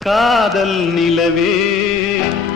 காதல் நிலவே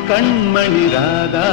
கண்மணி ராதா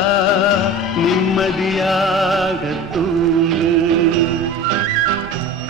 நிம்மதியாக தூங்கு.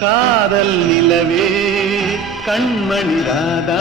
காதல் நிலவே கண்மணி ராதா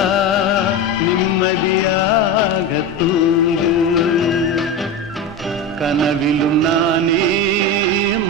நிம்மதியாக தூங்கு. கனவிலும் நானே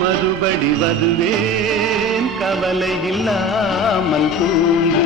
மறுபடி வருவேன், கவலை இல்லாமல் தூங்கு.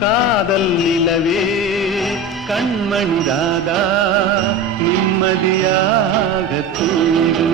காதல் நிலவே கண்மணி ராதா நிம்மதியாக தூங்கு.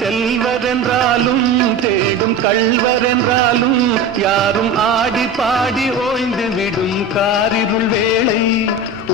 செல்வரென்றாலும் தேடும் கள்வரென்றாலும் யாரும் ஆடி பாடி ஓய்ந்து விடும் காரிருள் வேளை.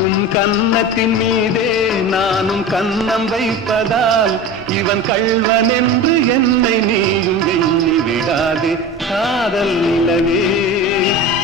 உன் கன்னத்தின் மீதே நானும் கன்னம் வைப்பதால் இவன் கள்வன் என்று என்னை நீயும் எண்ணி விடாதே. காதல் நிலவே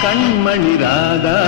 கண்மணி ராதா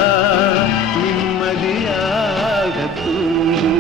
நிம்மதியாக தூங்கு.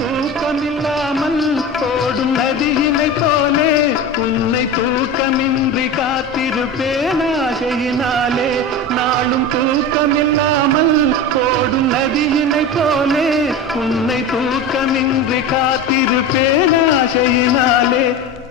தூக்கமில்லாமல் ஓடும் நதியினை போலே உன்னை தூக்கமின்றி காத்திருப்பேன் ஆசையினாலே. நாளும் தூக்கமில்லாமல் ஓடும் நதியினை போலே உன்னை தூக்கமின்றி காத்திருப்பேன் ஆசையினாலே.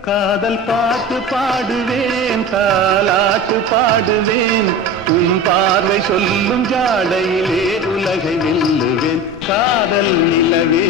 காதல் பாட்டு பாடுவேன், தாலாட்டு பாடுவேன், உன் பார்வை சொல்லும் ஜாடையிலே உலகை வெல்லுவேன். காதல் நிலவே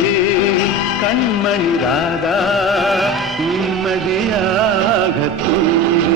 கண்மணி ராதா நிம்மதியாக தூங்கு.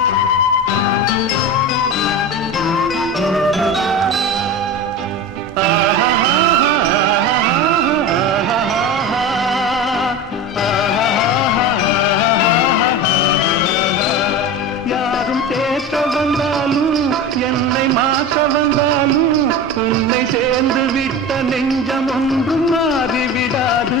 என்னை மாற்ற வந்தாலும் உன்னை சேர்ந்து விட்ட நெஞ்சம் ஒன்றும் மாறிவிடாது.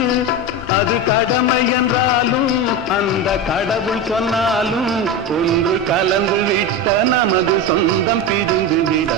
அது கடமை என்றாலும் அந்த கடவுள் சொன்னாலும் ஒன்று கலந்து விட்ட நமது சொந்தம் பிரிந்து விடாது.